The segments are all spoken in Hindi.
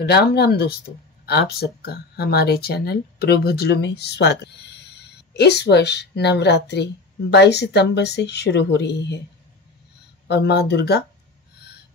राम राम दोस्तों, आप सबका हमारे चैनल प्रभुजलु में स्वागत। इस वर्ष नवरात्रि 22 सितंबर से शुरू हो रही है और माँ दुर्गा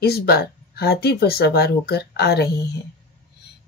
इस बार हाथी पर सवार होकर आ रही हैं।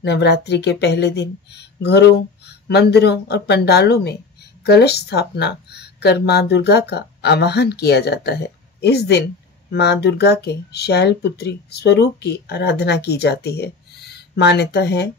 नवरात्रि के पहले दिन घरों, मंदिरों और पंडालों में कलश स्थापना कर माँ दुर्गा का आवाहन किया जाता है। इस दिन माँ दुर्गा के शैलपुत्री स्वरूप की आराधना की जाती है। मान्यता है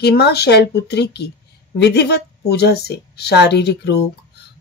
कि माँ शैलपुत्री की विधिवत पूजा से शारीरिक रोग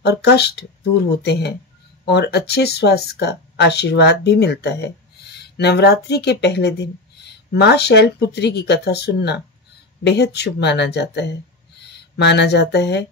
और कष्ट दूर होते हैं और अच्छे स्वास्थ्य का आशीर्वाद भी मिलता है। नवरात्रि के पहले दिन माँ शैलपुत्री की कथा सुनना बेहद शुभ माना जाता है। माना जाता है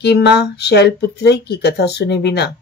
कि माँ शैलपुत्री की कथा सुने बिना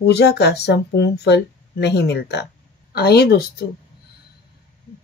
पूजा का संपूर्ण फल नहीं मिलता। आइए दोस्तों,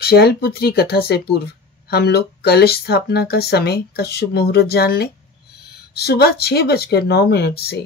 शैलपुत्री कथा से पूर्व हम लोग कलश स्थापना का समय का शुभ मुहूर्त जान लें। सुबह 6:09 से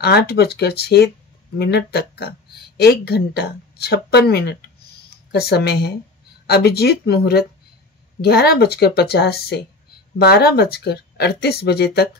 8:06 तक का 1 घंटा 56 मिनट का समय है। अभिजीत मुहूर्त 11:50 से 12:38 बजे तक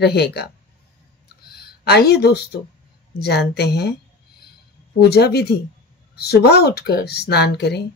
रहेगा। आइए दोस्तों, जानते हैं पूजा विधि। सुबह उठकर स्नान करें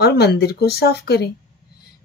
और मंदिर को साफ करें।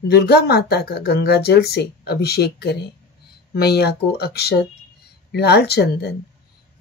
दुर्गा माता का गंगा जल से अभिषेक करें। मैया को अक्षत, लाल चंदन,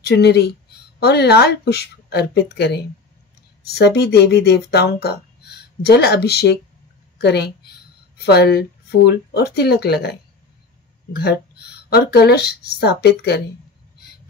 चुनरी और लाल पुष्प अर्पित करें। सभी देवी देवताओं का जल अभिषेक करें। फल, फूल और तिलक लगाएं। घट और कलश स्थापित करें।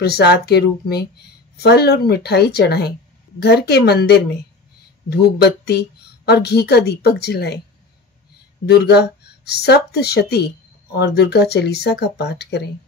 प्रसाद के रूप में फल और मिठाई चढ़ाएं। घर के मंदिर में धूप बत्ती और घी का दीपक जलाएं। दुर्गा सप्तशती और दुर्गा चालीसा का पाठ करें।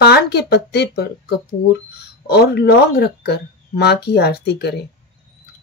पान के पत्ते पर कपूर और लौंग रखकर माँ की आरती करें।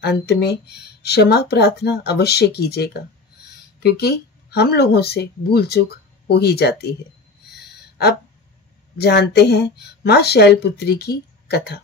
अंत में क्षमा प्रार्थना अवश्य कीजिएगा, क्योंकि हम लोगों से भूल चूक हो ही जाती है। अब जानते हैं माँ शैलपुत्री की कथा।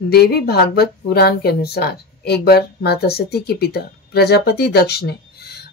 देवी भागवत पुराण के अनुसार एक बार माता सती के पिता प्रजापति दक्ष ने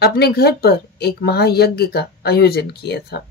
अपने घर पर एक महायज्ञ का आयोजन किया था।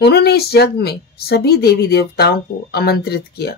उन्होंने इस यज्ञ में सभी देवी देवताओं को आमंत्रित किया,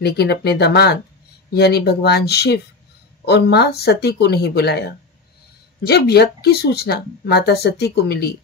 लेकिन अपने दामाद यानी भगवान शिव और माँ सती को नहीं बुलाया। जब यज्ञ की सूचना माता सती को मिली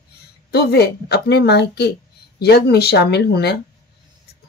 तो वे अपने मायके यज्ञ में शामिल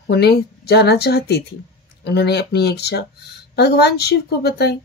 होने जाना चाहती थी। उन्होंने अपनी इच्छा भगवान शिव को बताई,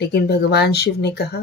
लेकिन भगवान शिव ने कहा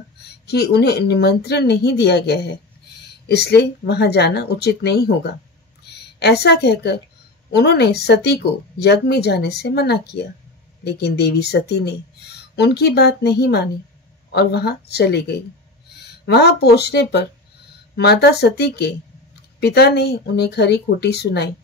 कि उन्हें निमंत्रण नहीं दिया गया है, इसलिए वहां जाना उचित नहीं होगा। ऐसा कहकर उन्होंने सती को यज्ञ में जाने से मना किया, लेकिन देवी सती ने उनकी बात नहीं मानी और वहां चली गई। वहां पहुंचने पर माता सती के पिता ने उन्हें खरी खोटी सुनाई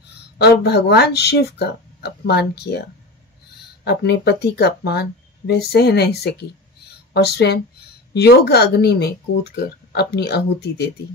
और भगवान शिव का अपमान किया। अपने पति का अपमान वे सह नहीं सकी और स्वयं योग अग्नि में कूदकर अपनी आहुति दे दी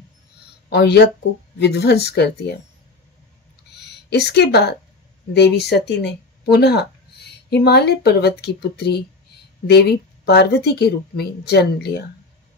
और यज्ञ को विध्वंस कर दिया। इसके बाद देवी सती ने पुनः हिमालय पर्वत की पुत्री देवी पार्वती के रूप में जन्म लिया।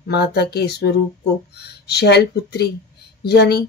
माता के स्वरूप को शैलपुत्री यानी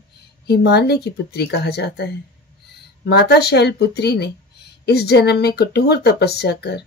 हिमालय की पुत्री कहा जाता है। माता शैलपुत्री ने इस जन्म में कठोर तपस्या कर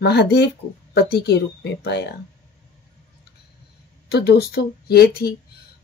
महादेव को पति के रूप में पाया। तो दोस्तों, ये थी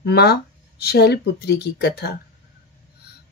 माँ शैलपुत्री की कथा।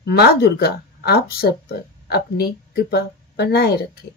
माँ दुर्गा आप सब पर अपनी कृपा बनाए रखे।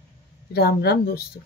राम राम दोस्तों।